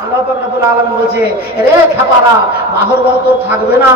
আল্লাহ পাক রব্বুল আলামিন বলছে, রে খাপারা, বাহর বল তোর থাকবে না,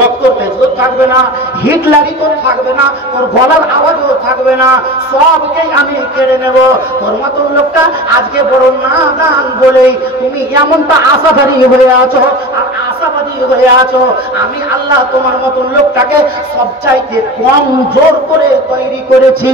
রক্ত তেজ তোর থাকবে না, হিটলারি তোর থাকবে না, তোর গলার আওয়াজও থাকবে না, সবকেই আমি কেড়ে নেব। তোর মতন লোকটা আজকে বড় নাদান বলেই তুমি এমনটা আশাধারী হয়ে আছো আর আশাবাদী হয়ে আছো। আমি আল্লাহ তোমার মতন লোকটাকে সবচাইতে কম জোর করে তৈরি করেছি।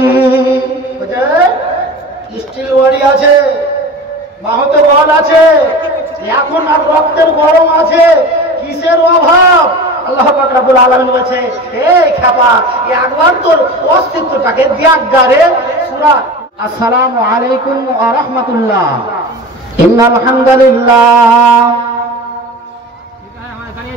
স্টিল ওয়ারি আছে, বাহুতে বল আছে, এখন আর রক্তের গরম আছে, কিসের অভাব? আল্লাহ পাক রব্বুল আলামিন বলেছে, এই খাপা, একবার তোর অস্তিত্বটাকে দেখ গারে। সূরা আসসালামু আলাইকুম ওয়া রাহমাতুল্লাহ। ইন্নাল হামদালিল্লাহ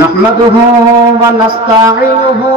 নাহমাদুহু ওয়া নাস্তাঈনুহু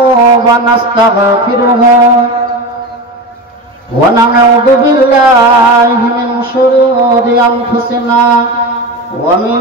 ওয়া নাস্তাগফিরুহু ونعوذ بالله من شرور أنفسنا ومن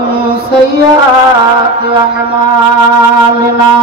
سيئات أعمالنا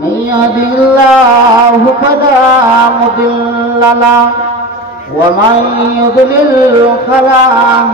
من يهده الله فلا مضل له ومن يضلل فلا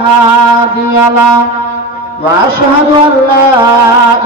هادي له وأشهد أن لا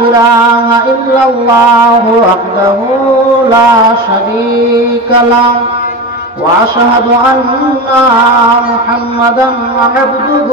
إله إلا الله وحده لا شريك له وأشهد أن محمدا عبده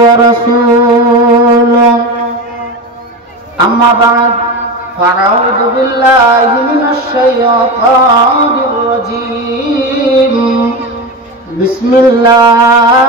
ورسوله أما بعد فأعوذ بالله من الشيطان الرجيم بسم الله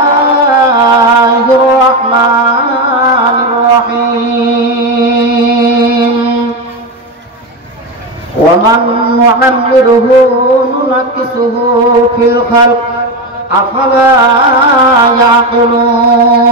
الرحمن الرحيم ومن نعمره ننكسه في الخلق أفلا يعقلون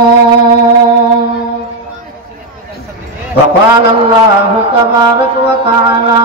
وقال الله تبارك وتعالى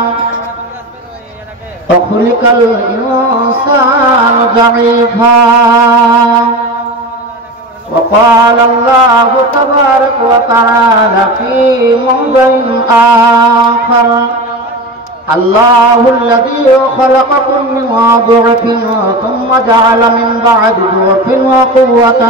وخلق الإنسان ضعيفا وقال الله تبارك وتعالى في موضع آخر الله الذي خلقكم من ضعف ثم جعل من بعد ضعف وقوة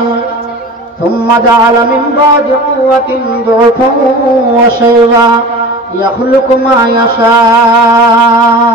ثم جعل من بعد قوة ضعفا وشيبا يخلق ما يشاء।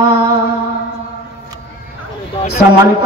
সম্মানিত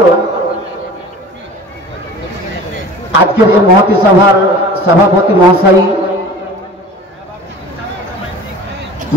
আজকের এই মহতী সভার সভাপতি মহাশয়,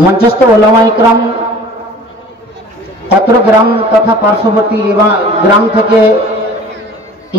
মঞ্চস্থ ওলামা ইকরাম, অত্র গ্রাম তথা পার্শ্ববর্তী গ্রাম থেকে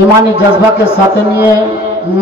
ইমানি জজবাকে সাথে নিয়ে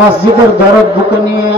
মসজিদের দরদ বুকে নিয়ে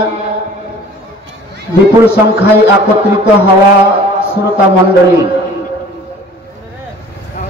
বিপুল সংখ্যায় একত্রিত হওয়া শ্রোতা মণ্ডলী,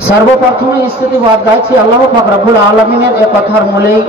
সর্বপ্রথমে স্তুতিবাদ গাইছি আল্লাহ পাক রব্বুল আলামিনের এ কথার মূলেই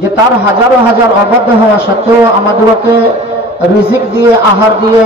যে তার হাজারো হাজার অবাধ্য হওয়া সত্ত্বেও আমাদেরকে রিজিক দিয়ে, আহার দিয়ে,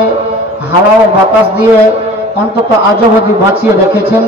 হাওয়া ও বাতাস দিয়ে অন্তত আজ অবধি বাঁচিয়ে রেখেছেন।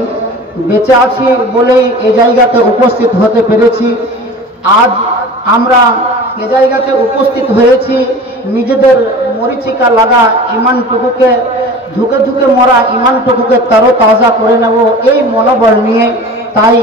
বেঁচে আছি বলেই এ জায়গাতে উপস্থিত হতে পেরেছি। আজ আমরা এ জায়গাতে উপস্থিত হয়েছি নিজেদের মরিচিকা লাগা ইমানটুকুকে, ধুকে ধুকে মরা ইমানটুকুকে তারো তাজা করে নেব এই মনোবল নিয়ে। তাই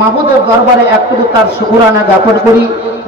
মাবুদের দরবারে একটু তার শুকরানা জ্ঞাপন করি,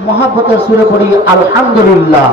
মহাব্বতের সুরে করি আলহামদুলিল্লাহ।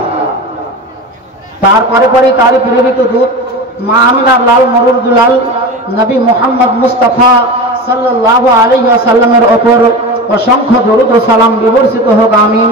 তারপরে পরে তার প্রেরিত দূত মা আমিনার লাল মরুর দুলাল নবী মুহাম্মদ মুস্তাফা সাল্লাল্লাহু আলাইহি ওয়াসাল্লামের ওপর অসংখ্য দরুদ ও সালাম বিবর্ষিত হোক, আমিন।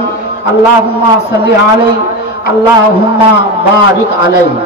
আল্লাহুম্মা সাল্লি আলাইহি আল্লাহুম্মা বারিক আলাইহি।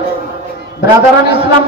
ব্রাদারান ইসলাম,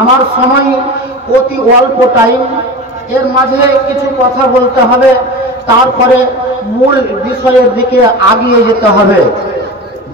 আমার সময় অতি অল্প টাইম, এর মাঝে কিছু কথা বলতে হবে, তারপরে মূল বিষয়ের দিকে আগিয়ে যেতে হবে।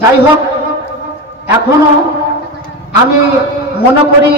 যাই হোক, এখনো আমি মনে করি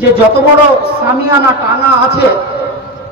যে যত বড় সামিয়ানা টানা আছে,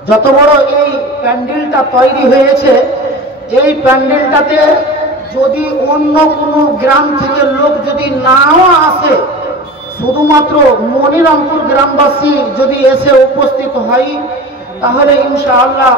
যত বড় এই প্যান্ডেলটা তৈরি হয়েছে, এই প্যান্ডেলটাতে যদি অন্য কোনো গ্রাম থেকে লোক যদি নাও আসে, শুধুমাত্র মনিরামপুর গ্রামবাসী যদি এসে উপস্থিত হয়, তাহলে ইনশাআল্লাহ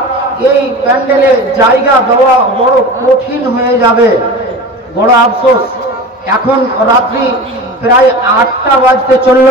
এই প্যান্ডেলে জায়গা দেওয়া বড় কঠিন হয়ে যাবে। বড় আফসোস, এখন রাত্রি প্রায় 8টা বাজতে চলল,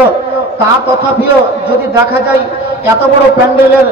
তা তথাপিও যদি দেখা যায় এত বড় প্যান্ডেলের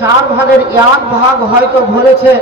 4 ভাগের 1 ভাগ হয়তো ভরেছে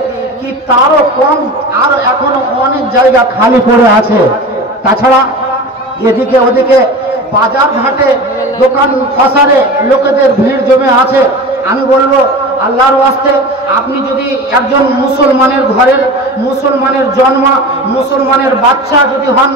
কি তারও কম, আর এখনো অনেক জায়গা খালি পড়ে আছে। তাছাড়া এদিকে ওদিকে বাজার ঘাটে দোকান ফসারে লোকেদের ভিড় জমে আছে। আমি বলবো আল্লাহর ওয়াস্তে আপনি যদি একজন মুসলমানের ঘরের মুসলমানের জন্ম মুসলমানের বাচ্চা যদি হন,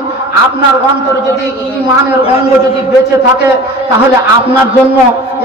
আপনার অন্তরে যদি ঈমানের অঙ্গ যদি বেঁচে থাকে, তাহলে আপনার জন্য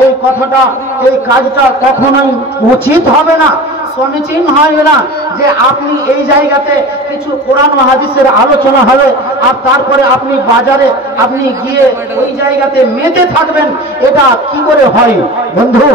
এই কথাটা এই কাজটা কখনোই উচিত হবে না, সমীচীন হয় না যে আপনি এই জায়গাতে কিছু কোরআন ও হাদিসের আলোচনা হবে আর তারপরে আপনি বাজারে আপনি গিয়ে ওই জায়গাতে মেতে থাকবেন। এটা কি করে হয় বন্ধু?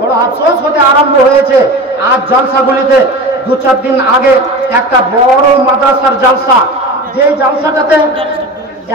বড় আফসোস হতে আরম্ভ হয়েছে। আজ জলসাগুলিতে 2-4 দিন আগে একটা বড় মাদ্রাসার জলসা, যে জলসাটাতে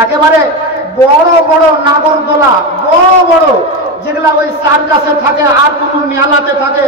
একেবারে বড় বড় নাগরদোলা, বড় বড় যেগুলা ওই সার্কাসে থাকে আর কোনো মেলাতে থাকে,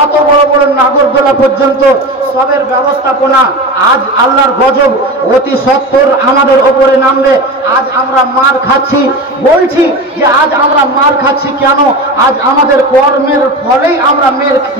অত বড় বড় নাগরদোলা পর্যন্ত সবের ব্যবস্থাপনা। আজ আল্লাহর গজব অতি সত্বর আমাদের ওপরে নামবে। আজ আমরা মার খাচ্ছি, বলছি যে আজ আমরা মার খাচ্ছি কেন? আজ আমাদের কর্মের ফলেই আমরা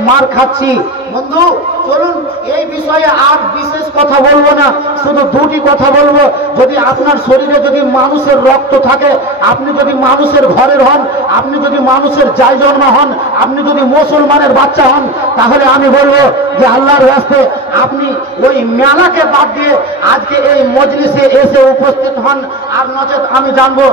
মার খাচ্ছি। বন্ধু চলুন এই বিষয়ে আর বিশেষ কথা বলবো না, শুধু দুটি কথা বলবো। যদি আপনার শরীরে যদি মানুষের রক্ত থাকে, আপনি যদি মানুষের ঘরের হন, আপনি যদি মানুষের জায় জন্মা হন, আপনি যদি মুসলমানের বাচ্চা হন, তাহলে আমি বলবো যে আল্লাহর রাস্তে আপনি ওই মেলাকে বাদ দিয়ে আজকে এই মজলিসে এসে উপস্থিত হন। আর নচেত আমি জানবো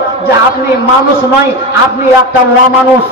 যে আপনি মানুষ নয়, আপনি একটা অমানুষ।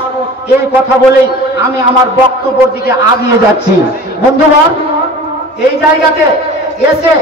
এই কথা বলেই আমি আমার বক্তব্যের দিকে আগিয়ে যাচ্ছি। বন্ধুগণ, এই জায়গাতে এসে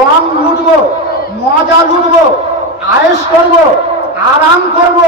রং লুটবো, মজা লুটবো, আয়েশ করব, আরাম করব,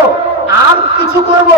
আর কিছু করব,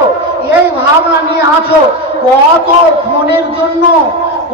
এই ভাবনা নিয়ে আছো কতক্ষণের জন্য,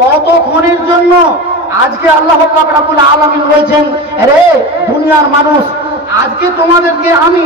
কতক্ষণের জন্য? আজকে আল্লাহ পাক রব্বুল আলামিন বলেছেন, রে দুনিয়ার মানুষ, আজকে তোমাদেরকে আমি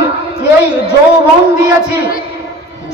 এই যৌবন দিয়েছি,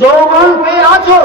যৌবন পেয়ে আছো,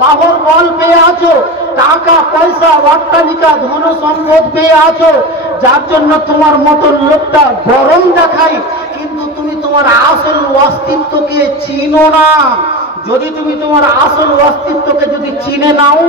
বাহর বল পেয়ে আছো, টাকা পয়সা অট্টালিকা ধন সম্পদ পেয়ে আছো, যার জন্য তোমার মতন লোকটা গরম দেখায়, কিন্তু তুমি তোমার আসল অস্তিত্বকে চিনো না। যদি তুমি তোমার আসল অস্তিত্বকে যদি চিনে নাও,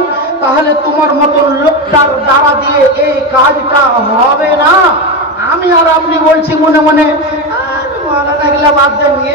তাহলে তোমার মতন লোকটার দ্বারা দিয়ে এই কাজটা হবে না। আমি আর আপনি বলছি মনে মনে,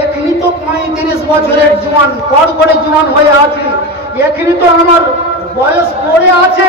এখনই তো 35 বছরের জোয়ান, কড়কড়ে জোয়ান হয়ে আছি, এখনই তো আমার বয়স পড়ে আছে।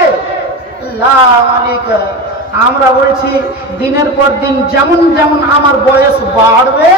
আমরা বলছি দিনের পর দিন যেমন যেমন আমার বয়স বাড়বে,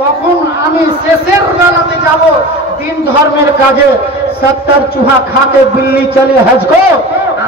তখন আমি শেষের বেলাতে যাব দিন ধর্মের কাজে। 70 চুহা খাকে বিল্লি চলে হজকো।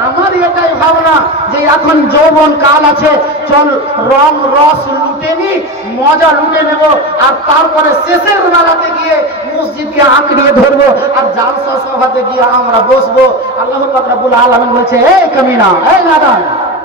আমার এটাই ভাবনা যে এখন যৌবন কাল আছে, চল রং রস লুটে নি, মজা লুটে নেব, আর তারপরে শেষের বেলাতে গিয়ে মসজিদকে আঁকড়িয়ে ধরবো আর জালসা সভাতে গিয়ে আমরা বসবো। আল্লাহ পাক রব্বুল আলামিন বলছে, এই কামিনা, এই নাদান,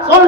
শোন,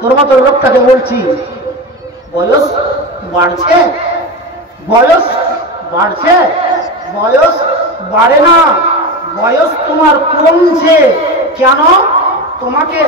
তোর মতো লোকটাকে বলছি, বয়স বাড়ছে, বয়স বাড়ছে, বয়স বাড়ে না, বয়স তোমার কমছে। কেন? তোমাকে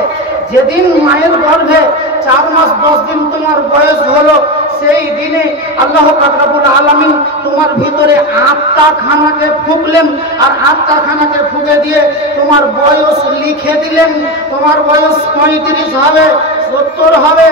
যেদিন মায়ের গর্ভে 4 মাস 10 দিন তোমার বয়স হলো, সেই দিনে আল্লাহ পাক রব্বুল আলামিন তোমার ভিতরে আত্মাখানাকে ফুঁকলেন, আর আত্মাখানাকে ফুঁকে দিয়ে তোমার বয়স লিখে দিলেন। তোমার বয়স 35 হবে, 70 হবে,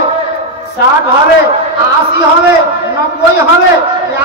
60 হবে, 80 হবে, 90 হবে,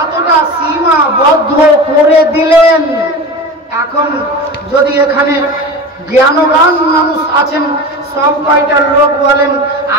এতটা সীমাবদ্ধ করে দিলেন। এখন যদি এখানে জ্ঞানবান মানুষ আছেন, সব কয়টা লোক বলেন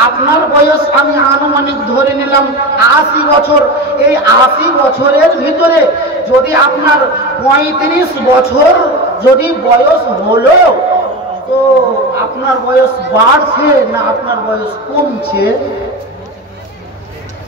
আপনার বয়স আমি আনুমানিক ধরে নিলাম 80 বছর। এই 80 বছরের ভিতরে যদি আপনার 35 বছর যদি বয়স হলো, তো আপনার বয়স বাড়ছে না আপনার বয়স কমছে?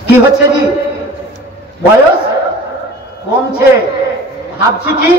কি হচ্ছে জি? বয়স কমছে। ভাবছি কি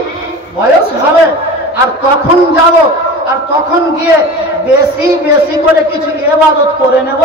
বয়স হবে, আর তখন যাব, আর তখন গিয়ে বেশি বেশি করে কিছু ইবাদত করে নেব,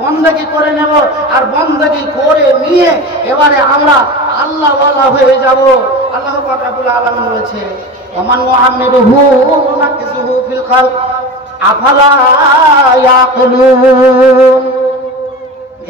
বন্দেগী করে নেব, আর বন্দেগী করে নিয়ে এবারে আমরা আল্লাহ ওয়ালা হয়ে যাব। আল্লাহ পাক রব্বুল আলামিন বলেছে, ওমান মুআম্মিরুহু নাকিসুহু ফিল খালক আফালা ইয়াকুলুন।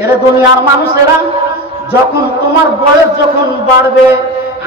এর দুনিয়ার মানুষেরা, যখন তোমার বয়স যখন বাড়বে,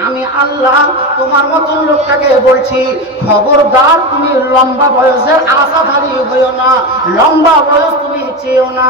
আমি আল্লাহ তোমার মতন লোকটাকে বলছি, খবরদার তুমি লম্বা বয়সের আশাধারী হইও না। লম্বা বয়স তুমি চেয়েও না।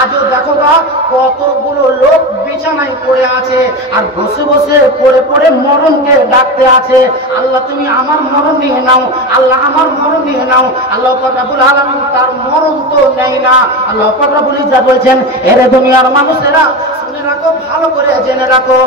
আজও দেখো গা কতগুলো লোক বিছানায় পড়ে আছে আর বসে বসে পড়ে পড়ে মরণকে ডাকতে আছে, আল্লাহ তুমি আমার মরণ নিয়ে নাও, আল্লাহ আমার মরণ নিয়ে নাও। আল্লাহ পাক রব্বুল আলামিন তার মরণ তো নেয় না। আল্লাহ পাক রব্বুল ইজ্জত বলছেন, এরে দুনিয়ার মানুষেরা শুনে রাখো, ভালো করে জেনে রাখো,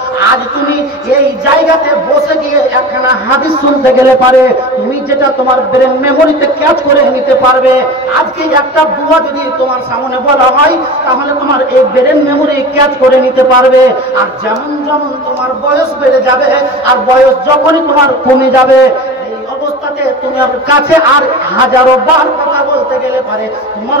আজ তুমি এই জায়গাতে বসে গিয়ে একখানা হাদিস শুনতে গেলে পারে তুমি যেটা তোমার ব্রেন মেমোরিতে ক্যাচ করে নিতে পারবে। আজকে একটা দোয়া যদি তোমার সামনে বলা হয় তাহলে তোমার এই ব্রেন মেমোরি ক্যাচ করে নিতে পারবে। আর যেমন যেমন তোমার বয়স বেড়ে যাবে আর বয়স যখনই তোমার কমে যাবে, এই অবস্থাতে তোমার কাছে আর হাজারো বার কথা বলতে গেলে পারে তোমার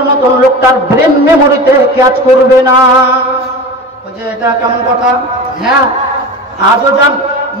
মতন লোকটার ব্রেন মেমোরিতে ক্যাচ করবে না। বুঝে এটা কেমন কথা? হ্যাঁ, আজও যান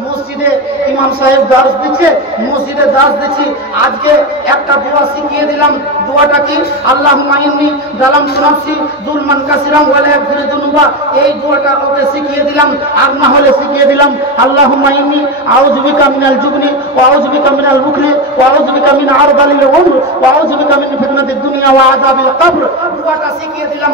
মসজিদে ইমাম সাহেব দার্স দিচ্ছে, মসজিদে দার্স দিচ্ছি, আজকে একটা দোয়া শিখিয়ে দিলাম। দোয়াটা কি? আল্লাহুম্মা ইন্নী যালামতু নাফসি যুলমান কাসীরান ওয়া লা ইয়াগফিরু যুনুবা। এই দোয়াটা ওকে শিখিয়ে দিলাম। আর না হলে শিখিয়ে দিলাম আল্লাহুম্মা ইন্নী আউযু বিকা মিনাল জুবনি ওয়া আউযু বিকা মিনাল বুখলি ওয়া আউযু বিকা মিন আরদালিল উমর ওয়া আউযু বিকা মিন ফিতনাতিদ দুনিয়া ওয়া আযাবিল কবর। দোয়াটা শিখিয়ে দিলাম,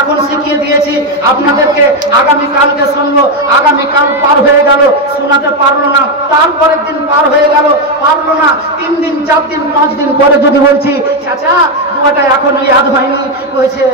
এখন শিখিয়ে দিয়েছি আপনাদেরকে। আগামী কালকে শুনবো, আগামী কাল পার হয়ে গেল, শোনাতে পারলো না, তারপরের দিন পার হয়ে গেল, পারলো না, 3 দিন 4 দিন 5 দিন পরে যদি বলছি চাচা দোয়াটা এখনো ইয়াদ হয়নি, কইছে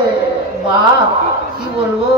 বাপ কি বলবো,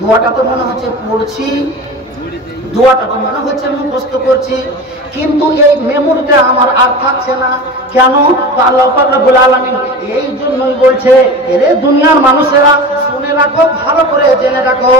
দোয়াটা তো মনে হচ্ছে পড়ছি, দোয়াটা তো মনে হচ্ছে মুখস্থ করছি, কিন্তু এই মেমোরিটা আমার আর থাকছে না। কেন? আল্লাহ পাক রব্বুল আলামিন এই জন্যই বলছে, এরে দুনিয়ার মানুষেরা শুনে রাখো, ভালো করে জেনে রাখো,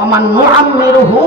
ওমান নুআম্মিরহু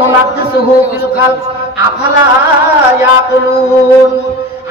নুনাক্কিসুহু ফিল খালক আফালা ইয়াকুলুন।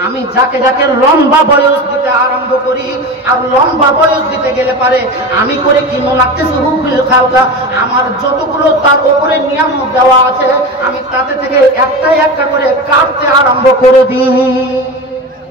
আমি যাকে যাকে লম্বা বয়স দিতে আরম্ভ করি, আর লম্বা বয়স দিতে গেলে পারে আমি করে কি নুনাক্কিসুহু ফিল খালক, আমার যতগুলো তার উপরে নিয়ামত দেওয়া আছে আমি তাতে থেকে একটা একটা করে কাটতে আরম্ভ করে দিই।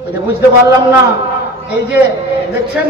এটা বুঝতে পারলাম না। এই যে দেখছেন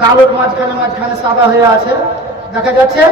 কালোর মাঝখানে মাঝখানে সাদা হয়ে আছে, দেখা যাচ্ছে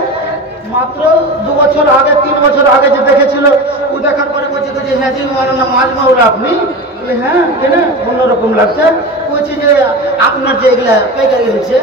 মাত্র 2 বছর আগে 3 বছর আগে যে দেখেছিল, ও দেখার পরে বলছে যে হ্যাঁ জি মাওলানা মাঝ মাওলা আপনি, হ্যাঁ কেন অন্যরকম লাগছে, বলছি যে আপনার যে এগুলা পেকে গেছে,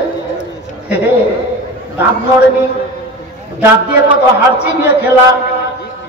দাঁত নড়েনি, দাঁত দিয়ে কত হাড়চি দিয়ে খেলা,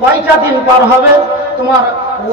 কয়টা দিন পার হবে তোমার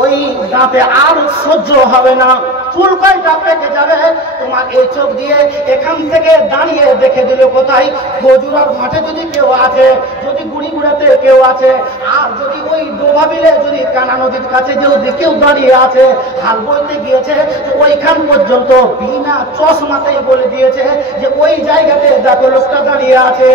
ওই দাঁতে আর সহ্য হবে না, চুল কয়টা পেকে যাবে তোমার এই চোখ দিয়ে এখান থেকে দাঁড়িয়ে দেখে দিল কোথায় গজুরার মাঠে যদি কেউ আছে, যদি গুড়িগুড়াতে কেউ আছে, আর যদি ওই ডোবা বিলে যদি কানা নদীর কাছে যদি কেউ দাঁড়িয়ে আছে হাল বইতে গিয়েছে, তো ওইখান পর্যন্ত বিনা চশমাতেই বলে দিয়েছে যে ওই জায়গাতে দেখো লোকটা দাঁড়িয়ে আছে।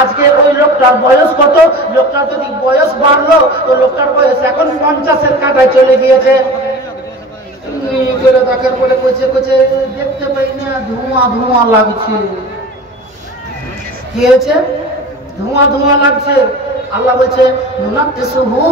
আজকে ওই লোকটার বয়স কত? লোকটার যদি বয়স বাড়লো তো লোকটার বয়স এখন 50-এর কাঁটায় চলে গিয়েছে। দেখার পরে কইছে কইছে দেখতে পাই না, ধোঁয়া ধোঁয়া লাগছে। কি হয়েছে? ধোঁয়া ধোঁয়া লাগছে। আল্লাহ বলছে নুনাক্কিসুহু,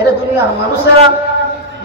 এর দুনিয়ার মানুষেরা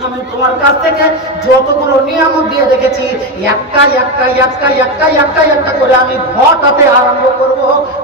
আমি তোমার কাছ থেকে যতগুলো নিয়ামত দিয়ে রেখেছি একটা একটা একটা একটা একটা একটা করে আমি ঘটাতে আরম্ভ করব,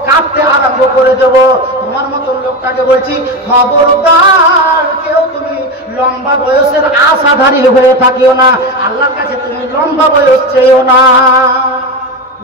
কাটতে আরম্ভ করে দেব। তোমার মতন লোকটাকে বলছি খবরদার কেউ তুমি লম্বা বয়সের আশাধারী হয়ে থাকিও না, আল্লাহর কাছে তুমি লম্বা বয়স চেয়েও না।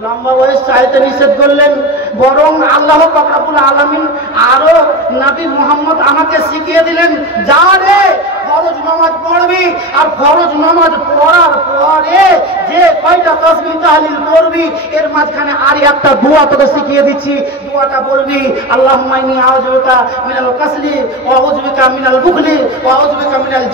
লম্বা বয়স চাইতে নিষেধ করলেন, বরং আল্লাহ পাক রব্বুল আলামিন আরো নবী মুহাম্মদ আমাকে শিখিয়ে দিলেন, যা রে ফরজ নামাজ পড়বি, আর ফরজ নামাজ পড়ার পরে যে কয়টা তাসবিহ তাহলিল করবি এর মাঝখানে আর একটা দোয়া তোকে শিখিয়ে দিচ্ছি। দোয়াটা বলবি আল্লাহুম্মা ইন্নী আউযু বিকা মিনাল কাসলি ওয়া আউযু বিকা মিনাল বুখলি ওয়া আউযু বিকা মিনাল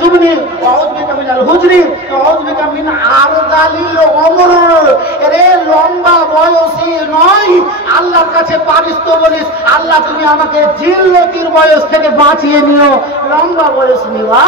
জুবনি ওয়া আউযু বিকা মিনাল হুজরি ওয়া আউযু বিকা মিন আরদালিল উমর। এরে লম্বা বয়সী নয়, আল্লাহর কাছে পারিস তো বলিস আল্লাহ তুমি আমাকে জিল্লতির বয়স থেকে বাঁচিয়ে নিও, লম্বা বয়স নিবা।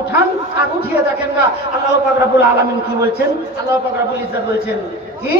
উঠান আর উঠিয়ে দেখেন না আল্লাহ পাক রব্বুল আলামিন কি বলছেন। আল্লাহ পাক রব্বুল ইজ্জত বলছেন কি?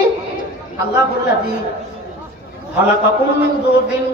আল্লাহ বললাযী খালাকাকুম মিন যুফিন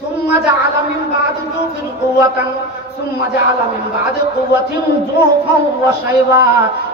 সুম্মা জাআলা মিন বা'দি যুফিন কুওয়াতান সুম্মা জাআলা মিন বা'দি কুওয়াতিন যুফান ওয়া শাইবা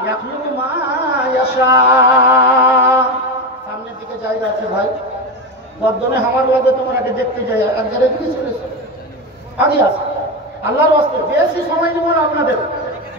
ইয়াখলুকু মা ইয়াশা। সামনের দিকে জায়গা আছে ভাই, বর্ধনে আমার বাদে তোমরাকে দেখতে যাই, এক জায়গায় কি চলেছে আগে আছে। আল্লাহর ওয়াস্তে বেশি সময় নেব না, আপনাদের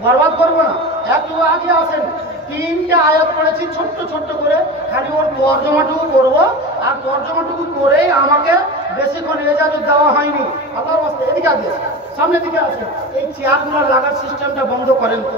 বরবাদ করবো না, একটু আগে আসেন। 3টে আয়াত পড়েছি ছোট্ট ছোট্ট করে, খালি ওর তর্জমাটুকু করবো, আর তর্জমাটুকু করেই আমাকে বেশিক্ষণ এজাজত দেওয়া হয়নি। আল্লাহর রাস্তা এদিকে আসে, সামনের দিকে আসে। এই চেয়ারগুলো লাগার সিস্টেমটা বন্ধ করেন তো,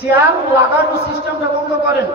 চেয়ার লাগানোর সিস্টেমটা বন্ধ করেন।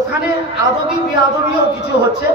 ওখানে আদবি বেআদবিও কিছু হচ্ছে।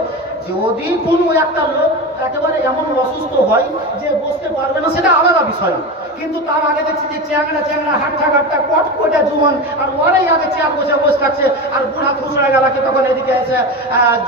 যদি কোনো একটা লোক একেবারে এমন অসুস্থ হয় যে বসতে পারবে না, সেটা আলাদা বিষয়, কিন্তু তার আগে দেখছি যে চ্যাংড়া চ্যাংড়া হাট্টা ঘাট্টা কট কোটা জুমন, আর ওরাই আগে চেয়ার বসে থাকছে, আর বুড়া খুচরা গেলাকে তখন এদিকে এসে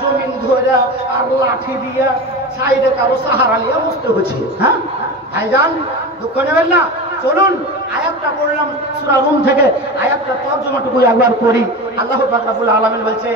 জমিন ধরে আর লাঠি দিয়ে সাইডে কারো সাহারা নিয়ে বসতে হচ্ছে। হ্যাঁ ভাইজান, দুঃখ নেবেন না, চলুন আয়াতটা পড়লাম সূরা রুম থেকে, আয়াতটা তর্জমাটুকু একবার করি। আল্লাহ পাক রব্বুল আলামিন বলছে,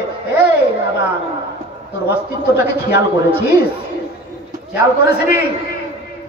এই নাদান, তোর অস্তিত্বটাকে খেয়াল করেছিস? খেয়াল করেছিস?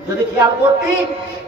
যদি খেয়াল করতি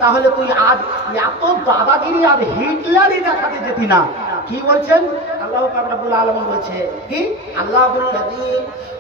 তাহলে তুই আজ এত দাদাগিরি আর হিটলারই দেখাতে যেতি না। কি বলছেন আল্লাহ পাক রব্বুল আলামিন? বলছে কি, আল্লাহুল্লাযী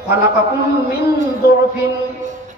খালাকাকুম মিন দুরফিন।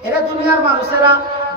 এরা দুনিয়ার মানুষেরা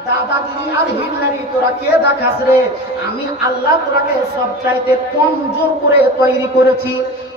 দাদাগিরি আর হিটলারি তোরা কে দেখাস রে? আমি আল্লাহ তোরাকে সব চাইতে কমজোর করে তৈরি করেছি,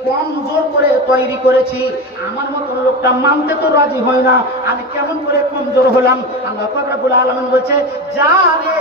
কমজোর করে তৈরি করেছি। আমার মতন লোকটা মানতে তো রাজি হয় না, আমি কেমন করে কমজোর হলাম? আল্লাহ পাক রব্বুল আলামিন বলছে, যা রে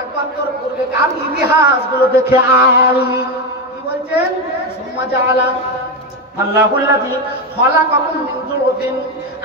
একবার তোর পূর্বেকার ইতিহাসগুলো দেখে আয়। কি বলছেন? সুম্মা জাআলা আল্লাহুল্লাযী খালাকাকুম মিন দুরফিন,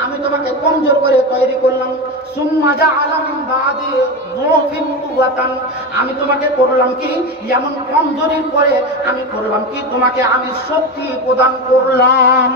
আমি তোমাকে কমজোর করে তৈরি করলাম। সুম্মা জাআলা মিন বাদি দুরফিন কুওয়াতান, আমি তোমাকে করলাম কি, এমন কমজোরির পরে আমি করলাম কি, তোমাকে আমি শক্তি প্রদান করলাম।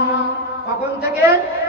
কখন থেকে?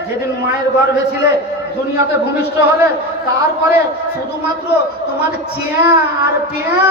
যেদিন মায়ের গর্ভে ছিলে, দুনিয়াতে ভূমিষ্ঠ হলে, তারপরে শুধুমাত্র তোমার চেয়া আর পেয়া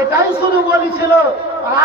এটাই শুধু বলেছিল,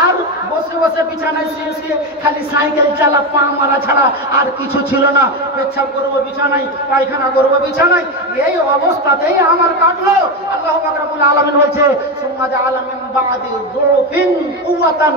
আর বসে বসে বিছানায় শুয়ে শুয়ে খালি সাইকেল চালা পা মারা ছাড়া আর কিছু ছিল না। পেচ্ছাপ করবো বিছানায়, পায়খানা করবো বিছানায়, এই অবস্থাতেই আমার কাটলো। আল্লাহ পাক রব্বুল আলামিন বলছে, সুম্মা জাআলা মিন বাদি দুরফিন কুওয়াতান,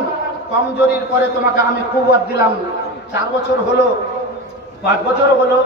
কমজোরির পরে তোমাকে আমি কুওয়াত দিলাম। 4 বছর হলো, 5 বছর হলো,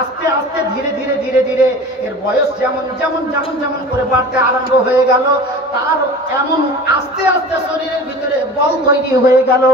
আস্তে আস্তে ধীরে ধীরে ধীরে ধীরে এর বয়স যেমন যেমন যেমন যেমন করে বাড়তে আরম্ভ হয়ে গেল, তার এমন আস্তে আস্তে শরীরের ভিতরে বল তৈরি হয়ে গেল।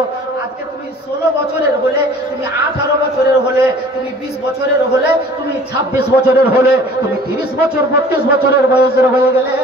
আজকে তুমি 16 বছরের হলে, তুমি 18 বছরের হলে, তুমি 20 বছরের হলে, তুমি 26 বছরের হলে, তুমি 30 বছর 32 বছরের বয়সের হয়ে গেলে,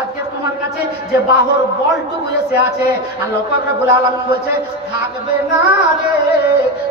আজকে তোমার কাছে যে বাহর বলটুকু এসে আছে, আল্লাহ পাক রব্বুল আলামিন বলছে, থাকবে না রে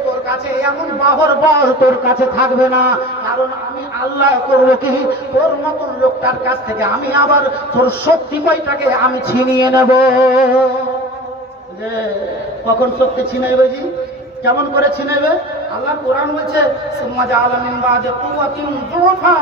তোর কাছে এমন বাহর বল, তোর কাছে থাকবে না। কারণ আমি আল্লাহ করবো কি, তোর মতন লোকটার কাছ থেকে আমি আবার তোর শক্তিময়টাকে আমি ছিনিয়ে নেব। কখন শক্তি ছিনাইবে জি? কেমন করে ছিনাইবে? আল্লাহ কোরআন বলছে, সুম্মা জাআলা মিন বাদি কুওয়াতিন দুরফা,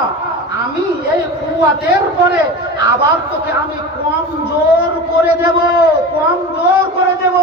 আমি এই কুওয়াতের পরে আবার তোকে আমি কমজোর করে দেব, কমজোর করে দেব।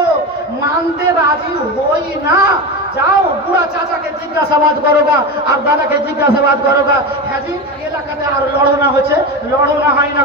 মানতে রাজি হই না? যাও বুড়া চাচাকে জিজ্ঞাসাবাদ করোগা আর দাদাকে জিজ্ঞাসাবাদ করোগা, হ্যাঁ জি এলাকাতে আর লড়না হচ্ছে, লড়না হয় না,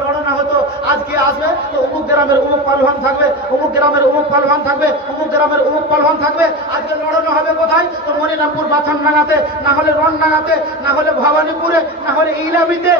লড়না হতো আজকে আসবে তো অমুক গ্রামের অমুক পালওয়ান থাকবে, অমুক গ্রামের অমুক পালওয়ান থাকবে, অমুক গ্রামের অমুক পালওয়ান থাকবে। আজকে লড়না হবে কোথায়? তো মনিরামপুর বাথানডাঙ্গাতে, না হলে রনডাঙ্গাতে, না হলে ভবানীপুরে, না হলে ইলামিতে।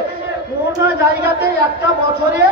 কোন জায়গাতে একটা বছরে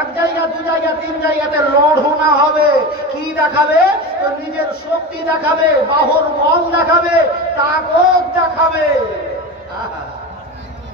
1 জায়গা 2 জায়গা 3 জায়গাতে লড়না হবে। কি দেখাবে? তো নিজের শক্তি দেখাবে, বাহুর বল দেখাবে, তাগত দেখাবে।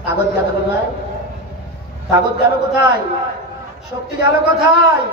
তাগত গেল কোথায়? তাগত গেল কোথায়? শক্তি গেল কোথায়?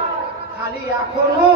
খালি এখনো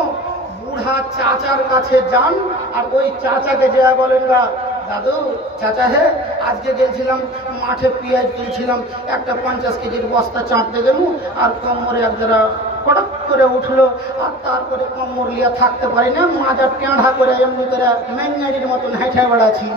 বুড়া চাচার কাছে যান, আর ওই চাচাকে যা বলেন, গা দাদু চাচা হে আজকে গেছিলাম মাঠে পেঁয়াজ তুলছিলাম, একটা 50 কেজির বস্তা চাঁটতে গেল, আর কোমরে এক যারা কটক করে উঠলো, আর তারপরে কোমর লিয়া থাকতে পারি না, মাজা টেঁড়া করে এমনি করে মেঙ্গাড়ির মতন হেঁটে বেড়াচ্ছি।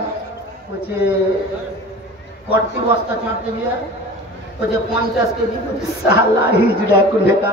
বলছে কটি বস্তা চাঁটতে গিয়ে? বলছে 50 কেজি। বলছে সালা হিজড়া কোনটা?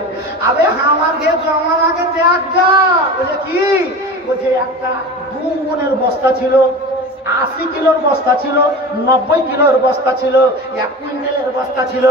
আবে আমার ঘে জমা আগে দেখ যা। বলে কি? বলছে একটা 2 মনের বস্তা ছিল, 80 কিলোর বস্তা ছিল, 90 কিলোর বস্তা ছিল, 1 কুইন্টালের বস্তা ছিল।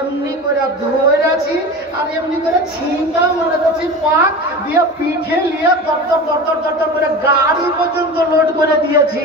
এমনি করে ধরেছি আর এমনি করে ছিঁকা মনে করছি, পাক দিয়ে পিঠে নিয়ে দরদর দরদর দরদর করে গাড়ি পর্যন্ত লোড করে দিয়েছি।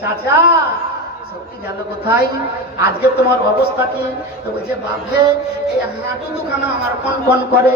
চাচা শক্তি গেল কোথায়? আজকে তোমার অবস্থা কি? তো বলছে বাপরে এই হাঁটু দুখানা আমার কন কন করে,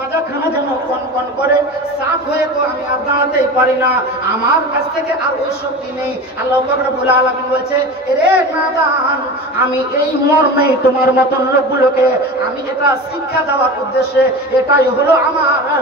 পাজাখানা যেন কনকন করে, সাফ হয়ে তো আমি আর দাঁড়াতেই পারি না, আমার কাছ থেকে আর ওই শক্তি নেই। আল্লাহ পাক রব্বুল আলামিন বলছে, এরে নাদান, আমি এই মর্মেই তোমার মতন লোকগুলোকে আমি এটা শিক্ষা দেওয়ার উদ্দেশ্যে, এটাই হলো আমার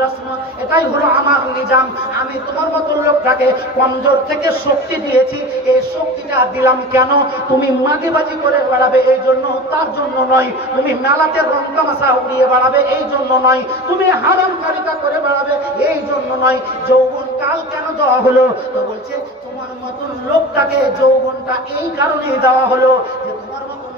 রসম, এটাই হলো আমার নিজাম। আমি তোমার মতন লোকটাকে কমজোর থেকে শক্তি দিয়েছি। এই শক্তিটা দিলাম কেন? তুমি মাগিবাজি করে বেড়াবে এই জন্য, তার জন্য নয়। তুমি মেলাতে রং তামাশা উড়িয়ে বেড়াবে এই জন্য নয়। তুমি হারামকারিতা করে বেড়াবে এই জন্য নয়। যৌবন কাল কেন দেওয়া হলো? তো বলছে তোমার মতন লোকটাকে যৌবনটা এই কারণেই দেওয়া হলো যে তোমার মতন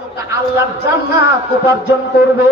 লোকটা আল্লাহর জান্নাত উপার্জন করবে।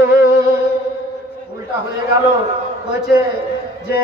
উল্টা হয়ে গেল, বলছে যে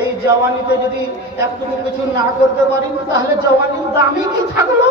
এই জওয়ানিতে যদি একটুকু কিছু না করতে পারি তাহলে জওয়ানির দামই কি থাকলো?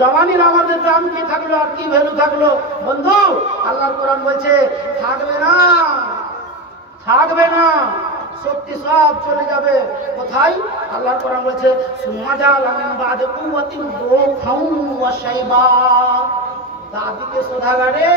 জওয়ানির আমাদের দাম কি থাকলো? আর কি ভ্যালু থাকলো? বন্ধু, আল্লাহর কোরআন বলছে থাকবে না, থাকবে না, শক্তি সব চলে যাবে। কোথায়? আল্লাহর কোরআন বলছে সুমাজাল মিন বাদে কুওয়াতিন দুফাউন ওয়া শাইবা। দাদিকে শোধাগা রে,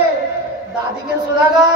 দাদিকে শোধাগা।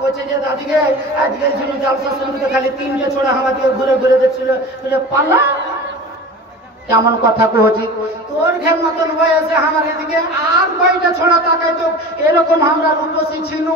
বলছে যে দাদিকে আজকের জন্য জালসা শুনতে খালি 3টে ছোড়া আমাকে ঘুরে ঘুরে দেখছিল, বলে পালা কেমন কথা কহছি? তোর ঘের মতন বয়সে আমার এদিকে আর কয়টা ছোড়া তাকাই তো এরকম আমরা রূপসী ছিল।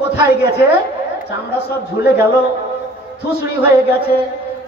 কোথায় গেছে? চামড়া সব ঝুলে গেল, থুসড়ি হয়ে গেছে,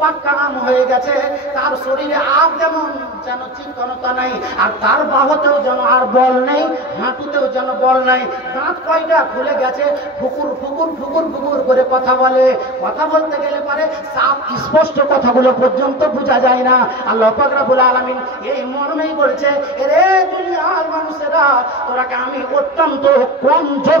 পাক্কা আম হয়ে গেছে। তার শরীরে আর যেমন যেন চিকনতা নাই, আর তার বাহুতেও যেন আর বল নেই, হাঁটুতেও যেন বল নাই। দাঁত কয়টা খুলে গেছে, ফুকুর ফুকুর ফুকুর ফুকুর করে কথা বলে। কথা বলতে গেলে পারে সাফ স্পষ্ট কথাগুলো পর্যন্ত বোঝা যায় না। আল্লাহ পাক রব্বুল আলামিন এই মর্মেই বলছে, এরে দুনিয়ার মানুষেরা, তোরাকে আমি অত্যন্ত কমজোর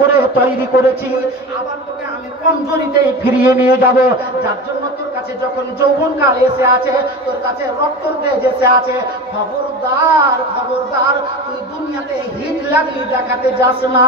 করে তৈরি করেছি, আবার তোকে আমি কমজোরিতেই ফিরিয়ে নিয়ে যাব। যার জন্য তোর কাছে যখন যৌবনকাল এসে আছে, তোর কাছে রক্তর তেজ এসে আছে, খবরদার খবরদার, তুই দুনিয়াতে হিট লাগিয়ে দেখাতে যাস না।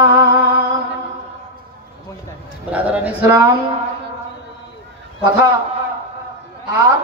ব্রাদারান ইসলাম, কথা আর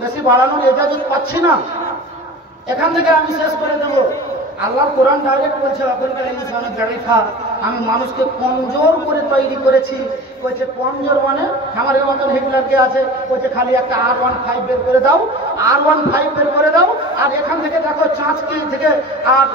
বেশি বাড়ানোর ইজাজত পাচ্ছি না, এখান থেকে আমি শেষ করে দেব। আল্লাহ কোরআন ডাইরেক্ট বলছে আমি মানুষকে কমজোর করে তৈরি করেছি। বলছে কমজোর মানে আমার এর মতন হিটলারকে আছে, বলছে খালি একটা R15 বের করে দাও, R15 বের করে দাও, আর এখান থেকে দেখো চাঁচকি থেকে আর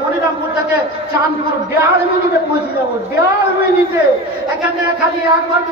মনিরামপুর থেকে চাঁদপুর 1.5 মিনিটে পৌঁছে যাবো। 1.5 মিনিটে এখান থেকে খালি একবার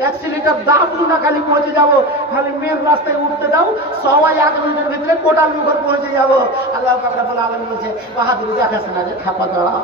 অ্যাক্সিলিটার দাও না, খালি পৌঁছে যাবো। খালি মেন রাস্তায় উঠতে দাও, সবাই 1 মিনিটের ভিতরে কোটাল মুখর পৌঁছে যাবো। আল্লাহ পাক রব্বুল আলামিন বলছে বাহাদুরি দেখাস না রে খাপা দেওয়া,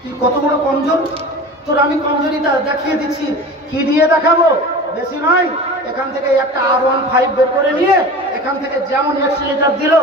তুই কত বড় কমজোর, তোর আমি কমজোরিটা দেখিয়ে দিচ্ছি। কি দিয়ে দেখাবো? বেশি নয়, এখান থেকে একটা R15 বের করে নিয়ে এখান থেকে যেমন অ্যাক্সিলিটার দিল,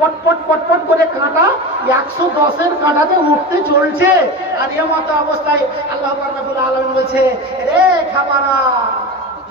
পটপট পটপট করে কাঁটা 110-এর কাঁটাতে উঠতে চলছে। আর এর মতো অবস্থায় আল্লাহ পাক রব্বুল আলামিন বলছে, রে খাবারা,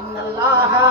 ইন্নাল্লাহা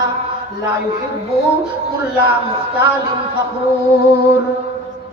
লা ইউহিব্বু কুল্লা মুখতালিন ফখুর।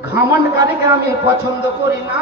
ঘমণ্ডকারীকে আমি পছন্দ করি না,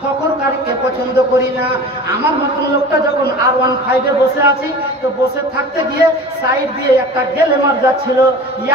ফখরকারীকে পছন্দ করি না। আমার মতন লোকটা যখন R15-এ বসে আছি, তো বসে থাকতে গিয়ে সাইড দিয়ে একটা গেলেমার যাচ্ছিল,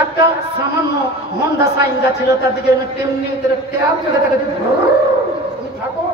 একটা সামান্য হন্ডা সাইন যাচ্ছিল, তার দিকে আমি তেমনি করে ট্যাপ করে দেখাচ্ছি, থাকো,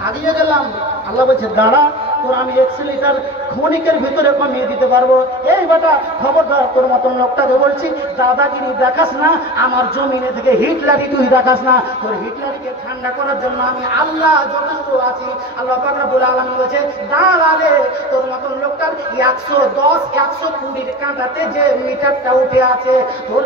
হারিয়ে গেলাম। আল্লাহ বলছে দাঁড়া, তোর আমি অ্যাক্সিলিটার ক্ষণিকের ভিতরে কমিয়ে দিতে পারবো। এই বেটা খবরদার, তোর মতন লোকটাকে বলছি দাদাগিরি দেখাস না, আমার জমিনে থেকে হিটলারি তুই দেখাস না। তোর হিটলারিকে ঠান্ডা করার জন্য আমি আল্লাহ যথেষ্ট আছি। আল্লাহ পাক রব্বুল আলামিন বলছে দাঁড়ালে, তোর মতন লোকটার 110-120-এর কাঁটাতে যে মিটারটা উঠে আছে, তোর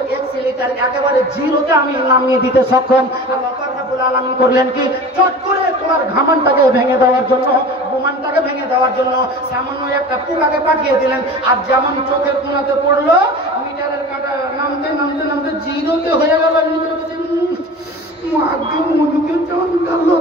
অ্যাক্সিলিটার একেবারে জিরোতে আমি নামিয়ে দিতে সক্ষম। আল্লাহ পাক রব্বুল আলামিন করলেন কি, চট করে তোমার ঘামানটাকে ভেঙে দেওয়ার জন্য, বুমানটাকে ভেঙে দেওয়ার জন্য সামান্য একটা পোকাকে পাঠিয়ে দিলেন। আর যেমন চোখের কোনাতে পড়লো, মিটারের কাঁটা নামতে নামতে নামতে জিরোতে হয়ে গেল।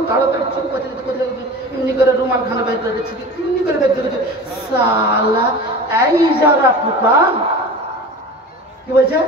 তাড়াতাড়ি চোখ এমনি করে রুমাল খানা বাইর করে দিচ্ছি, এমনি করে দেখতে দেখছি সালা এই যারা পোকা, কি বলছে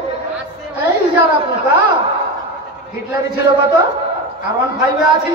এই যারা পোকা। হিটলারি ছিল কত? R15-এ আছি,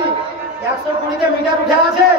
120-তে মিটার উঠে আছে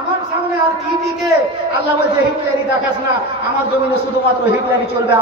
আমার সামনে, আর কি টিকে? আল্লাহ বলছে হিটলারি দেখাস না, আমার জমিনে শুধুমাত্র হিটলারি চলবে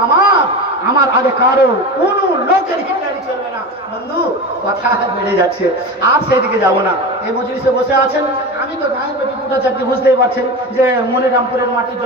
আমার আগে কারো কোনো লোকের হিটলারি চলবে না। বন্ধু, কথা বেড়ে যাচ্ছে, আর সেদিকে যাবো না। এই মজলিসে বসে আছেন, আমি তো গায়ে পেটে ছোট চাকরি বুঝতেই পারছেন যে মনিরামপুরের মাটির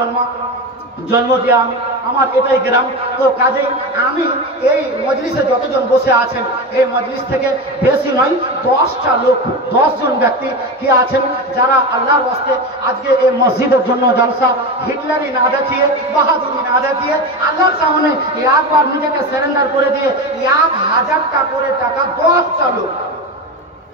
জন্ম দিয়ে আমি আমার এটাই গ্রাম। তো কাজেই আমি এই মজলিসে যতজন বসে আছেন এই মজলিস থেকে বেশি নয় 10টা লোক 10 জন ব্যক্তি কি আছেন যারা আল্লাহর ওয়াস্তে আজকে এই মসজিদের জন্য জলসা হিটলারি না দেখিয়ে বাহাদুরি না দেখিয়ে আল্লাহর সামনে একবার নিজেকে সারেন্ডার করে দিয়ে 1000 টাকা করে টাকা 10টা লোক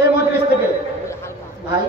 এই মজলিস থেকে। ভাই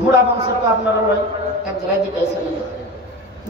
ঘোড়া বংশের তো আপনারা নয় এক জায়গায় দিকে এসে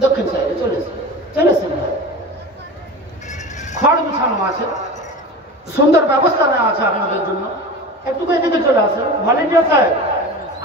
দক্ষিণ সাইডে চলেছেন খড় বিছানো আছে, সুন্দর ব্যবস্থা নেওয়া আছে আপনাদের জন্য। একটু এদিকে চলে আসেন ভলেন্টিয়ার সাহেব,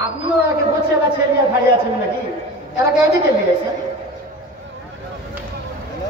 আপনিও একে বসে গেছে নিয়ে খাই আছেন নাকি? এরাকে এদিকে নিয়ে এসেন।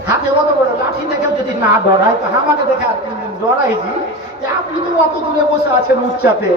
হাতে অত বড় লাঠি দেখে যদি না ডরায় তো আমাকে দেখে আর ডরাইছি যে আপনি তো অত দূরে বসে আছেন উচ্চাতে।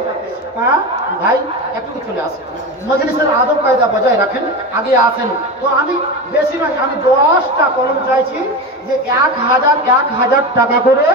হ্যাঁ ভাই একটু চলে আসেন, মজলিসের আদব কায়দা বজায় রাখেন, আগে আসেন। তো আমি বেশি নয়, আমি 10টা কলম চাইছি যে 1000 টাকা করে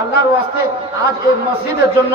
আল্লাহর ওয়াস্তে আজ এই মসজিদের জন্য।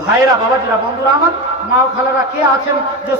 ভাইরা বাবাজিরা বন্ধুরা আমার মা খালারা কে আছেন যে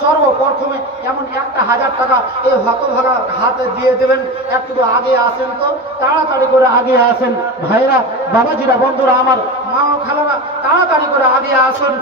সর্বপ্রথমে এমন 1000 টাকা এই হতভাগা হাতে দিয়ে দেবেন? একটু আগে আসেন তো, তাড়াতাড়ি করে আগে আসেন। ভাইরা বাবাজিরা বন্ধুরা আমার মা খালারা তাড়াতাড়ি করে আগে আসুন।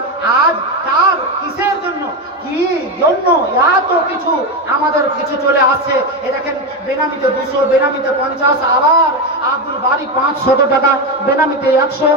আজ কার কিসের জন্য কি জন্য এত কিছু আমাদের কিছু চলে আসছে। এ দেখেন বেনামিতে 200, বেনামিতে 50, আবার আব্দুল বাড়ি 500 টাকা, বেনামিতে 100,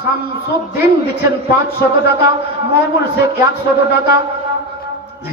শামসুদ্দিন দিচ্ছেন 500 টাকা, মহবুল শেখ 100 টাকা,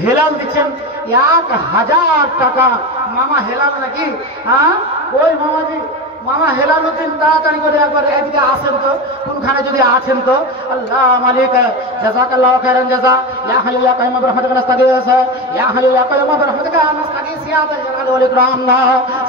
হেলাল দিচ্ছেন 1000 টাকা। মামা হেলাল নাকি? হ্যাঁ ওই মামাজি মামা হেলালুদ্দিন তাড়াতাড়ি করে একবার এদিকে আসেন তো, কোনখানে যদি আছেন তো। আল্লাহ মালিক জাযাকাল্লাহু খাইরান জাযা। ইয়া হাইয়্যু ইয়া কাইয়্যুম বিরহমাতিকা নাস্তাগীস, ইয়া হাইয়্যু ইয়া কাইয়্যুম বিরহমাতিকা নাস্তাগীস, ইয়া যাল জালালি ওয়াল ইকরাম।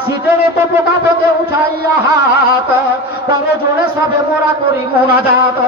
শীতের তো পোকা পেতে উঠাইয়া হাত, পরে জোরে সবে মোরা করি মোনাজাত।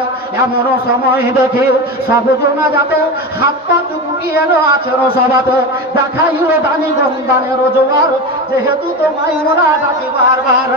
এমন সময় দেখি সব জোনাজাতে হাত পা চুকিয়ে এলো আছেন সবাতে, দেখাইল দানি গন্দানের জোয়ার, যেহেতু তোমায় মোরা ডাকি বারবার।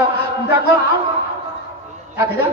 দেখো 1000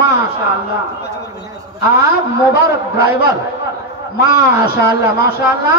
মাশাআল্লাহ, আর মোবারক ড্রাইভার মাশাআল্লাহ মাশাআল্লাহ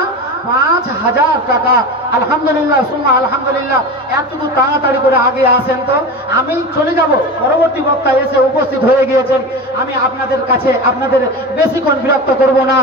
5000 টাকা। আলহামদুলিল্লাহ সুম্মা আলহামদুলিল্লাহ। একটু তাড়াতাড়ি করে আগে আসেন তো, আমি চলে যাব। পরবর্তী বক্তা এসে উপস্থিত হয়ে গিয়েছেন। আমি আপনাদের কাছে আপনাদের বেশিক্ষণ বিরক্ত করব না।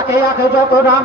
একে একে যত নাম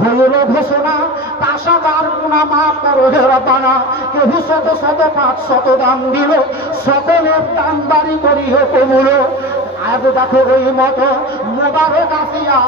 হইল ঘোষণা, তাসাবার গুণা মাফ করো হে রব্বানা। কেউ 100 500 দাম দিল, সকলের দাম বাড়ি করিও কমুল। আজ দেখো ওই মতো মোবারক আসিয়া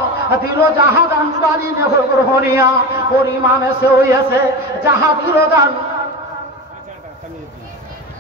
দিল যাহা দান বাড়ি নেহ গ্রহণিয়া, পরিমাণে সে হইয়াছে যাহা দিল দান।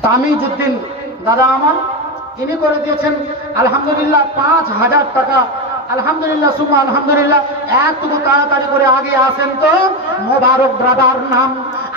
তামিজউদ্দিন দাদা আমার ইনি করে দিয়েছেন আলহামদুলিল্লাহ 5000 টাকা। আলহামদুলিল্লাহ সুম্মা আলহামদুলিল্লাহ। একটু তাড়াতাড়ি করে আগে আসেন তো। মোবারক দাদার নাম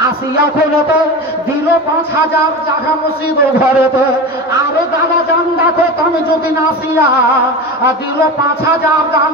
আসিয়া খোলতে দিল 5000 জাগা মসজিদ ঘরেতে। আরো দাদা জান দেখো তামিজউদ্দিন আসিয়া দিল 5000 দাম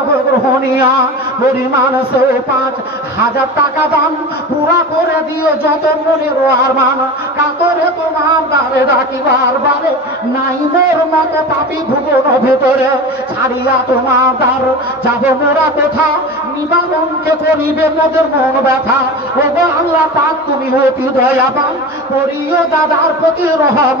গ্রহণিয়া, পরিমাণ সে 5000 টাকা দাম পুরা করে দিও যত মনের আরমান। কাতরে তোমার দ্বারে ডাকিবার বারে, নাই মোর মতো পাপি ভুবন ভেতরে। ছাড়িয়া তোমার দ্বার যাব মোরা কোথা, নিবারণকে করিবে মোদের মন ব্যথা। ওগো আল্লাহ পাক তুমি অতি দয়াবান, করিও দাদার প্রতি রহম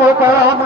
করম।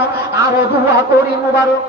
আরো দোয়া করি মোবারক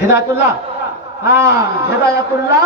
হেদায়েতুল্লাহ। হ্যাঁ হেদায়েতুল্লাহ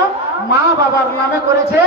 মা বাবার নামে করেছে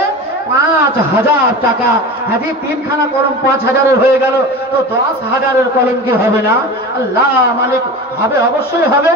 5000 টাকা। হ্যাঁ 3খানা কলম 5000-এর হয়ে গেল, তো 10,000-এর কলম কি হবে না? আল্লাহ মালিক হবে, অবশ্যই হবে।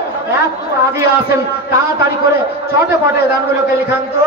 একটু আগে আসেন তাড়াতাড়ি করে, চটপটে দানগুলোকে লিখান তো।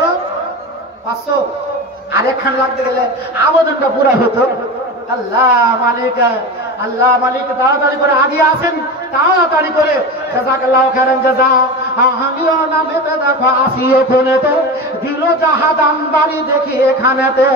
500 আরেকখান লাগতে গেলে আবেদনটা পুরা হতো। আল্লাহ মালিক আল্লাহ মালিক তাড়াতাড়ি করে আগে আসেন, তাড়াতাড়ি করে। জাযাকাল্লাহু খাইরান জাযা। আমিও নামেতে দেখো আসিও ফোনেতে, দিল যাহা দাম বাড়ি দেখি এখানেতে।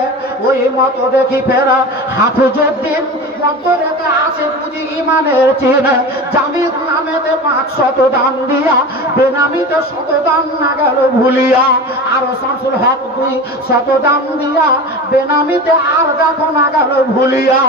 ওই মতো দেখি ফেরা হাফিজউদ্দিন মন্তরেতে আছে বুঝি ইমানের চিহ্ন। জামির নামেতে 500 দাম দিয়া, বেনামিতে 100 দাম না গেল ভুলিয়া। আর শামসুল হক 200 দাম দিয়া, বেনামিতে আর দেখো না গেল ভুলিয়া।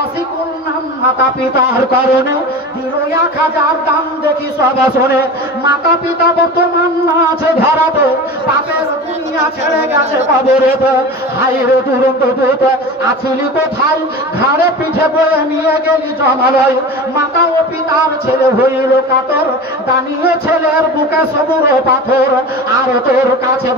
অসিকুল নাম মাতা পিতার কারণে দিল 1000 দান দেখি সব শোনে। মাতা পিতা বর্তমান না আছে ধরাতে, পাপের দুনিয়া ছেড়ে গেছে কবরেতে। হাই রে দুরন্ত দূত আছিলি কোথায়, ঘাড়ে পিঠে বয়ে নিয়ে গেলি জমালয়। মাতা ও পিতার ছেলে হইল কাতর, দানিয়ে ছেলের বুকে সবুর পাথর। আর তোর কাছে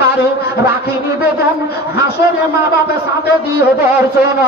বাড়ি রাখি নিবেদন, হাসরে মা বাপের সাথে দিও দর্শন।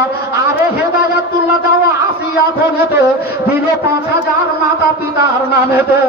আরে হেদায়াতুল্লাহ দেওয়া আসিয়া ধনেতে, দিল 5000 মাতা পিতার নামেতে।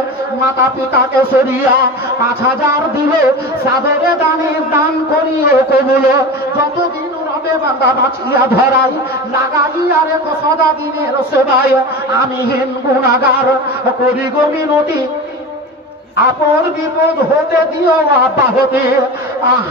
মাতা পিতাকে সরিয়া 5000 দিল, সাদরে দানের দান করিও কবুল। যতদিন রবে বান্দা বাঁচিয়া ধরাই, লাগাইয়া রেখো সদা দিনের সেবায়। আমি হীন গুণাগার করি গো মিনতি, আপন বিপদ হতে দিও আপাহতে।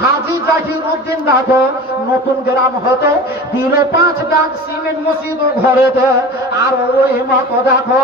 হাজি জাহিরউদ্দিন দেখো নতুন গ্রাম হতে দিল 5 ব্যাগ সিমেন্ট মসজিদ ঘরেতে। আর ওই মতো দেখো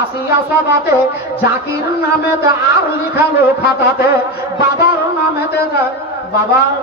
আসিয়া সবাতে, জাকির নামেতে আর লিখালো খাতাতে। বাবার নামেতে, বাবার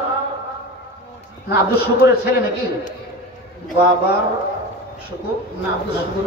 না আব্দুল শুকুরের ছেলে নাকি? বাবার শুকুর না আব্দুল শুকুর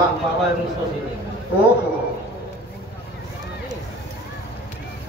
বাবা এবং শ্বশুর। ও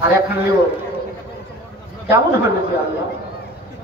আর এখন লিও কেমন হলো যে আল্লাহ।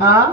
হ্যাঁ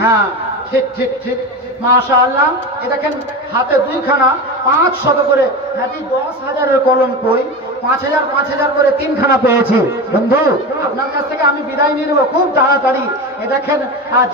হ্যাঁ ঠিক ঠিক ঠিক মাশাআল্লাহ। এ দেখেন হাতে 2খানা 500 করে, নাকি 10,000-এর কলম কই 5000 5000 করে 3খানা পেয়েছি। বন্ধু আপনার কাছ থেকে আমি বিদায় নিয়ে নেব খুব তাড়াতাড়ি। এ দেখেন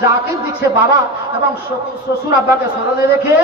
জাকির দিচ্ছে বাবা এবং শ্বশুর আব্বাকে স্মরণে রেখে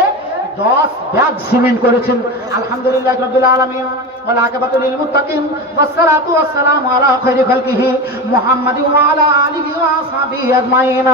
10 ব্যাগ সিমেন্ট করেছেন। আলহামদুলিল্লাহ রাব্বিল আলামিন ওয়াল আকিবাতু লিল মুত্তাকিন ওয়াসসালাতু ওয়াসসালামু আলা খায়রি খালকিহি মুহাম্মাদি ওয়া আলা আলিহি ওয়া আসহাবিহি আজমাইন।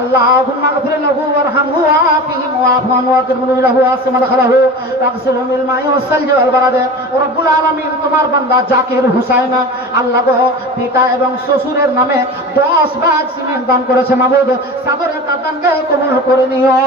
আল্লাহুম্মা গফির লাহু ওয়ারহামহু ওয়া আফিহি ওয়া আফওয়ান ওয়া আকরিম লাহু ওয়াসিমা দাখালাহু তাগসিলহু মিল মাই ওয়াস সালজি ওয়াল বারাদ। ও রব্বুল আলামিন তোমার বান্দা জাকির হুসাইন আল্লাহ গো পিতা এবং শ্বশুরের নামে 10 ব্যাগ সিমেন্ট দান করেছে। মাবুদ সাদরের দানকে কবুল করে নিও।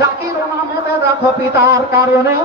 জাকির নামে রাখো পিতার কারণে,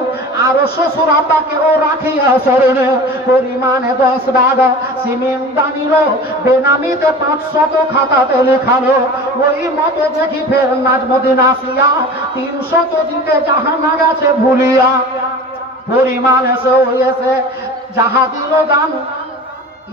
আর শ্বশুর আব্বাকেও রাখিয়া স্মরণে। পরিমাণে 10 ব্যাগ সিমেন্ট দানিল, বেনামিতে 500 খাতাতে লেখালো। ওই মতো দেখি ফের নাজমুদ্দিন আসিয়া 300 দিতে জাহানা গেছে ভুলিয়া। পরিমাণে সে হয়েছে যাহা দিল দান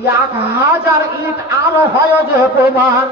1000 ইট আরো হয় যে প্রমাণ।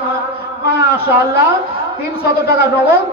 মাশাআল্লাহ 300 টাকা নগদ,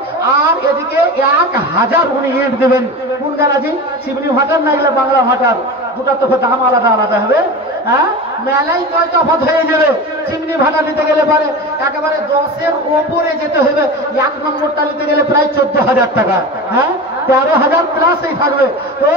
আর এদিকে 1000 উনি ইট দেবেন। কোন গ্যারাজি? চিমনি ভাটার না গেলে বাংলা ভাটার? দুটার তো দাম আলাদা আলাদা হবে। হ্যাঁ মেলায় কয় তফাৎ হয়ে যাবে। চিমনি ভাটা নিতে গেলে পারে একেবারে 10-এর ওপরে যেতে হবে। 1 নম্বরটা নিতে গেলে প্রায় 14,000 টাকা। হ্যাঁ 13,000 প্লাসই থাকবে। তো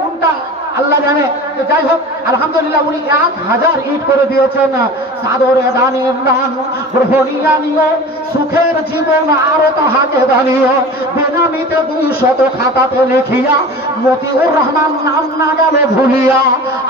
কোনটা আল্লাহ জানে। যাই হোক আলহামদুলিল্লাহ উনি 1000 ইট করে দিয়েছেন। সাদরে দানের দান গ্রহণীয়া নিও, সুখের জীবন আরো তাহাকে দানিও। বেনামিতে 200 খাতাতে লিখিয়া, মতিউর রহমান নাম না গেলে ভুলিয়া।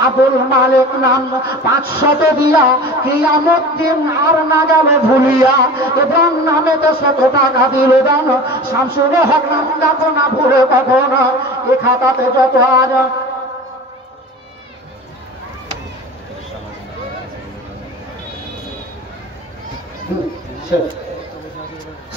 আবুল মালিক নাম 500 দিয়া, কিয়ামত দিন আর না গেলে ভুলিয়া। ইব্রাহিম নামেতে 100 টাকা দিল দান, শামসুল হক নাম দেখো না ভুলে কখনো। এ খাতাতে যত আজ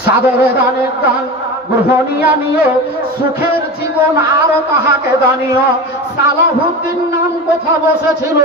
সাদরে দানের দান গ্রহণীয়া নিও, সুখের জীবন আরো তাহাকে দানিও। সালাহুদ্দিন নাম কোথা বসেছিল,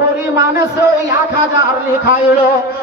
পরিমাণে সে 1000 লিখাইল।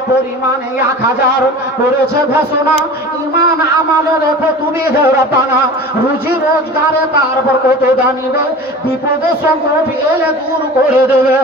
পরিমাণে 1000 করেছে ঘোষণা, ইমান আমালে রেখো তুমি হে রব্বানা। রুজি রোজগারে তারপর কত দানিবে, বিপদে সংকট এলে দূর করে দেবে।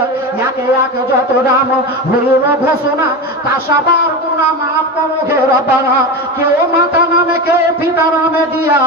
একে একে যত দাম হইল ঘোষণা, তা সবার গুণা মাফ করো হে রব্বানা। কেউ মাতা নামে কেউ পিতা নামে দিয়া,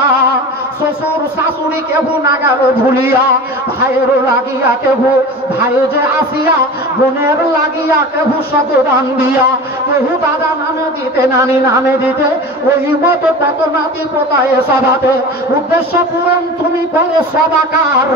শ্বশুর শাশুড়ি কেহু না গেল ভুলিয়া। ভাইয়ের লাগিয়া কেহু ভাই যে আসিয়া, বোনের লাগিয়া কেহু শত দান দিয়া। কেহু দাদা নামে দিতে নানি নামে দিতে, ওই মতো কত নাতি পোতায় সভাতে। উদ্দেশ্য পূরণ তুমি করো সবাকার,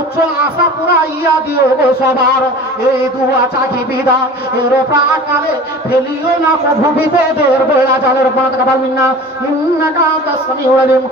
উচ্চ আশা পুরা ইয়া দিও গো সবার। এই দুয়া চাকি বিদা এর প্রাকালে, ফেলিও না প্রভু বিপদের বেড়া জলের বাঁধ কাপাল মিন্না ইন্নাকা আনতাস সামিউল আলিম।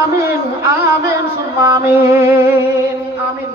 আমিন আমিন সুম্মা আমিন আমিন।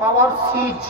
পাওয়ার সিজ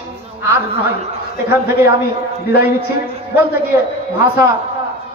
আর নয়। এখান থেকে আমি বিদায় নিচ্ছি। বলতে গিয়ে ভাষা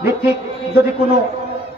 ভিত্তিক যদি কোনো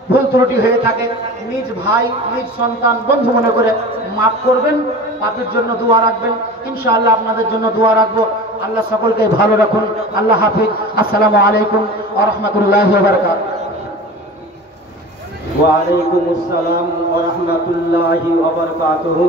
ভুল ত্রুটি হয়ে থাকে নিজ ভাই নিজ সন্তান বন্ধু মনে করে মাফ করবেন, পাপের জন্য দোয়া রাখবেন। ইনশাআল্লাহ আপনাদের জন্য দোয়া রাখবো। আল্লাহ সকলকে ভালো রাখুন। আল্লাহ হাফিজ। আসসালামু আলাইকুম ওয়া রাহমাতুল্লাহি ওয়া বারাকাতুহু। ওয়ালাইকুম আসসালাম ওয়া রাহমাতুল্লাহি ওয়া বারাকাতুহু।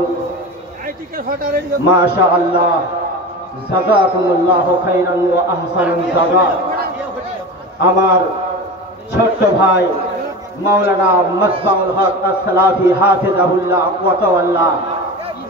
মাশাআল্লাহ, জাযাকুমুল্লাহু খাইরান ওয়া আহসানুল জাযা। আমার ছোট্ট ভাই মাওলানা মাসবাউল হক as-সালাফি হাফিজাহুল্লাহ ওয়া তাওয়াল্লাহ,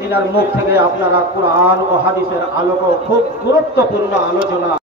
এনার মুখ থেকে আপনারা কোরআন ও হাদিসের আলোকে খুব গুরুত্বপূর্ণ আলোচনা